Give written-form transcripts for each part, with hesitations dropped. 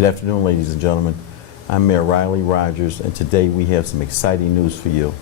Good afternoon, ladies and gentlemen. I'm Mayor Riley Rogers, and today we have some exciting news for you.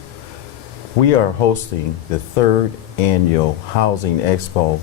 We are hosting the third annual Housing Expo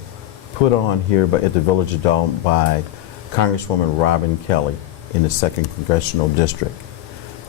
put on here at the Village of Dalton by Congresswoman Robin Kelly in the 2nd Congressional District.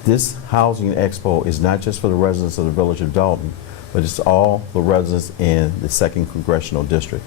This Housing Expo is not just for the residents of the Village of Dalton, but it's all the residents in the 2nd Congressional District.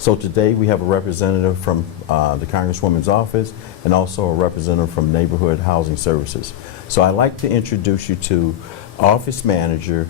So today we have a representative from the Congresswoman's office and also a representative from Neighborhood Housing Services. So I'd like to introduce you to Office Manager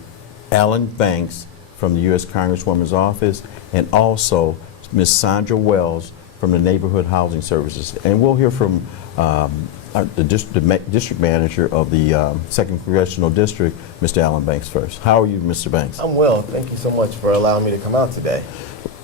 Alan Banks from the U.S. Congresswoman's office and also Ms. Sandra Wells from the Neighborhood Housing Services. And we'll hear from the district manager of the 2nd Congressional District, Mr. Alan Banks first. How are you, Mr. Banks? I'm well. Thank you so much for allowing me to come out today.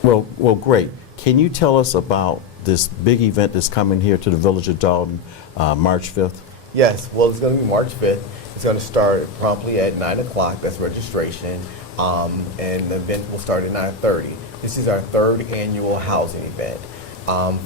Well, great. Can you tell us about this big event that's coming here to the Village of Dalton, March 5th? Yes, well, it's going to be March 5th. It's going to start promptly at 9 o'clock. That's registration. And the event will start at 9:30. This is our third annual housing event.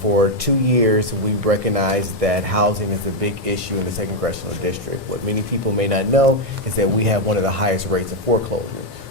For 2 years, we've recognized that housing is a big issue in the 2nd Congressional District. What many people may not know is that we have one of the highest rates of foreclosure.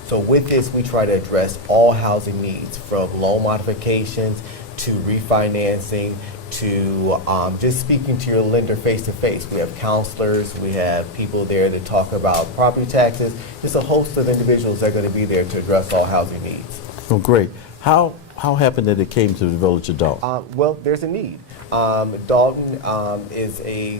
So with this, we try to address all housing needs, from loan modifications to refinancing to just speaking to your lender face-to-face. We have counselors, we have people there to talk about property taxes, just a host of individuals that are going to be there to address all housing needs. Oh, great. How happened that it came to the Village of Dalton? Well, there's a need. Dalton is a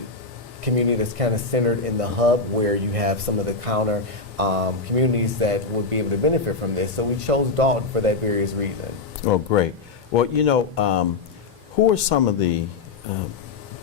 community that's kind of centered in the hub where you have some of the counter communities that would be able to benefit from this. So we chose Dalton for that various reason. Oh, great. Well, you know, who are some of the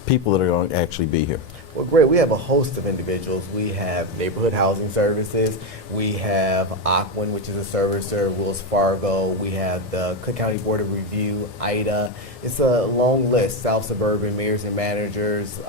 people that are going to actually be here? Well, great. We have a host of individuals. We have Neighborhood Housing Services. We have Ocwen, which is a servicer, Wells Fargo. We have the Cook County Board of Review, IDA. It's a long list. South Suburban Mayors and Managers,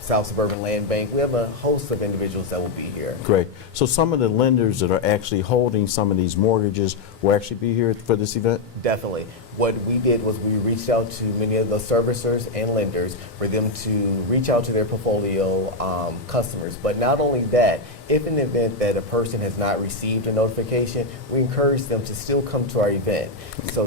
South Suburban Land Bank. We have a host of individuals that will be here. Great. So some of the lenders that are actually holding some of these mortgages will actually be here for this event? Definitely. What we did was we reached out to many of the servicers and lenders for them to reach out to their portfolio customers. But not only that, if in the event that a person has not received a notification, we encourage them to still come to our event so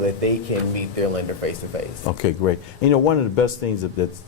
that they can meet their lender face-to-face. Okay, great. You know, one of the best things that this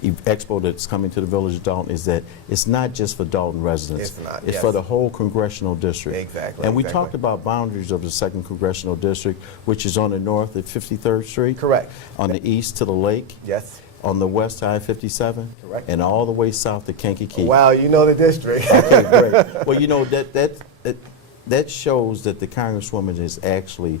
expo that's coming to the Village of Dalton is that it's not just for Dalton residents. It's not, It's yes. for the whole Congressional District. Exactly. And we exactly. talked about boundaries of the 2nd Congressional District, which is on the north at 53rd Street. Correct. On the east to the lake. Yes. On the west to I-57. Correct. And all the way south to Kankakee. Wow, you know the district. Okay, great. Well, you know, that shows that the Congresswoman is actually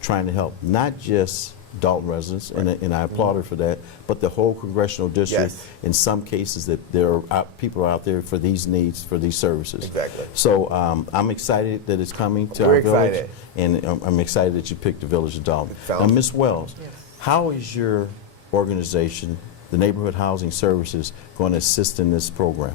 trying to help not just Dalton residents, and I applaud her for that, but the whole Congressional District. Yes. In some cases, that there are people out there for these needs, for these services. Exactly. So I'm excited that it's coming to We're our village, excited. and I'm excited that you picked the Village of Dalton. Now, Sounds- Ms. Wells, how is your organization, the Neighborhood Housing Services, going to assist in this program?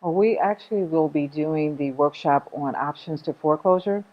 Well, we actually will be doing the workshop on options to foreclosure.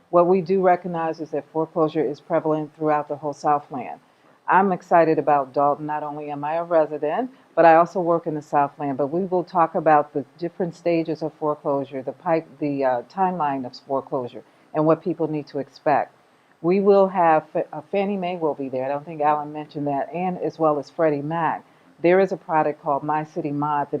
What we do recognize is that foreclosure is prevalent throughout the whole Southland. I'm excited about Dalton. Not only am I a resident, but I also work in the Southland. But we will talk about the different stages of foreclosure, the timeline of foreclosure, and what people need to expect. We will have Fannie Mae will be there. I don't think Alan mentioned that, and as well as Freddie Mac. There is a product called My City Mod that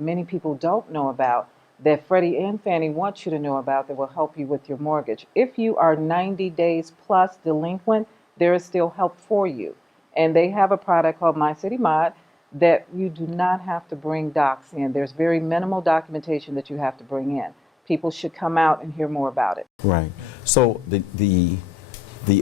many people don't know about, that Freddie and Fannie want you to know about, that will help you with your mortgage. If you are 90 days plus delinquent, there is still help for you. And they have a product called My City Mod that you do not have to bring docs in. There's very minimal documentation that you have to bring in. People should come out and hear more about it. Right. So the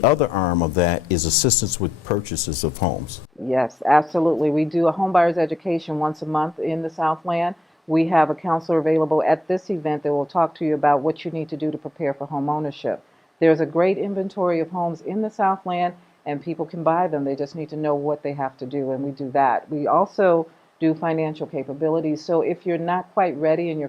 other arm of that is assistance with purchases of homes. Yes, absolutely. We do a home buyer's education once a month in the Southland. We have a counselor available at this event that will talk to you about what you need to do to prepare for home ownership. There's a great inventory of homes in the Southland, and people can buy them. They just need to know what they have to do, and we do that. We also do financial capabilities. So if you're not quite ready and your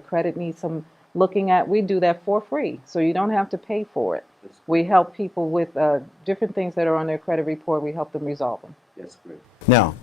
credit needs some looking at, we do that for free, so you don't have to pay for it. We help people with different things that are on their credit report. We help them resolve them. That's great. Now,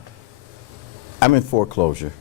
I'm in foreclosure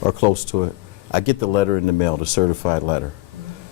or close to it. I get the letter in the mail, the certified letter,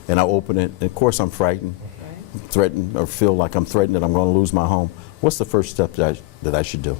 and I open it. And of course, I'm frightened, threatened, or feel like I'm threatened that I'm going to lose my home. What's the first step that I should do?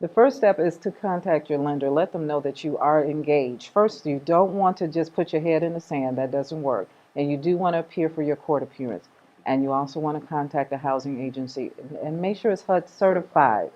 The first step is to contact your lender. Let them know that you are engaged. First, you don't want to just put your head in the sand. That doesn't work. And you do want to appear for your court appearance. And you also want to contact a housing agency and make sure it's HUD certified.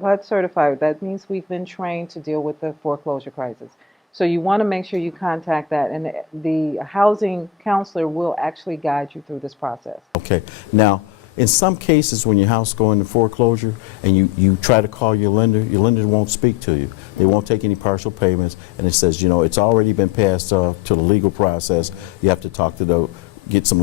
HUD certified. That means we've been trained to deal with the foreclosure crisis. So you want to make sure you contact that, and the housing counselor will actually guide you through this process. Okay. Now, in some cases, when your house go into foreclosure and you try to call your lender won't speak to you. They won't take any partial payments, and it says, you know, it's already been passed off to the legal process. You have to talk to get some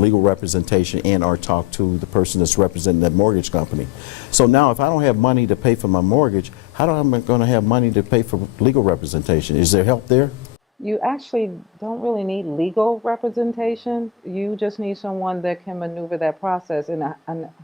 legal representation and or talk to the person that's representing that mortgage company. So now if I don't have money to pay for my mortgage, how am I going to have money to pay for legal representation? Is there help there? You actually don't really need legal representation. You just need someone that can maneuver that process, and a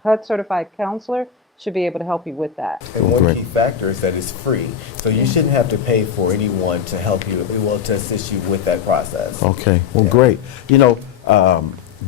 HUD certified counselor should be able to help you with that. And one Great. key factor is that it's free. So you shouldn't have to pay for anyone to help you, to assist you with that process. Okay, well, Yeah. great. You know,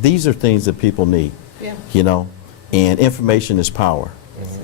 these are things that people need, you know, and information is power.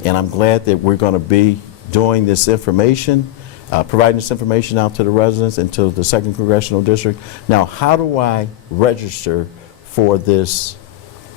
And I'm glad that we're going to be doing this information, providing this information out to the residents and to the 2nd Congressional District. Now, how do I register for this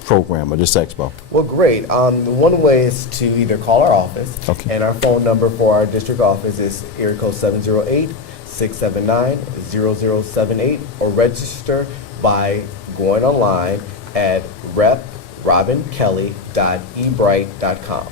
program or this expo? Well, great. The one way is to either call our office, Okay. and our phone number for our district office is area code 708-679-0078, or register by going online at reprobinkelly.ebright.com.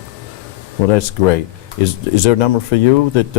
Well, that's great. Is there a number for you that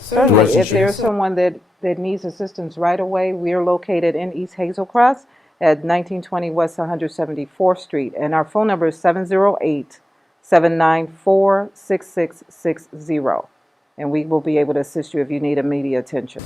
Certainly, if register? there's someone that needs assistance right away, we are located in East Hazel Crest at 1920 West 174th Street, and our phone number is 708-794-6660, and we will be able to assist you if you need immediate attention.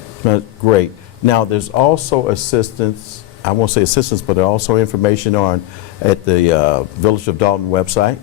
Great. Now, there's also assistance, I won't say assistance, but also information at the Village of Dalton website,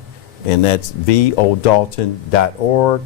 and that's vodalton.org,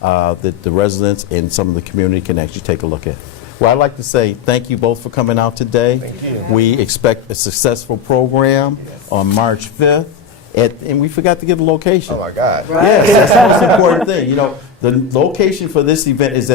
that the residents and some of the community can actually take a look at. Well, I'd like to say thank you both for coming out today. Thank you. We expect a successful program on March 5th, and we forgot to give a location. Oh my God. Yes, that's the most important thing. You know, the location for this event is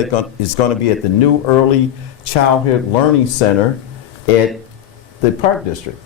going to be at the new Early Childhood Learning Center at the Park District,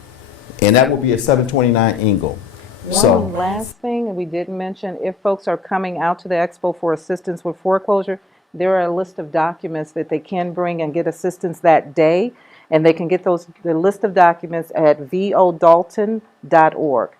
and that will be at 729 Ingle. One last thing that we didn't mention, if folks are coming out to the expo for assistance with foreclosure, there are a list of documents that they can bring and get assistance that day, and they can get the list of documents at vodalton.org.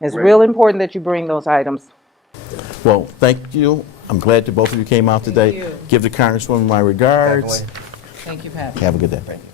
It's real important that you bring those items. Well, thank you. I'm glad that both of you came out today. you. Give the Congresswoman my regards. Definitely. Thank you, Pat. Have a good day. Thank you.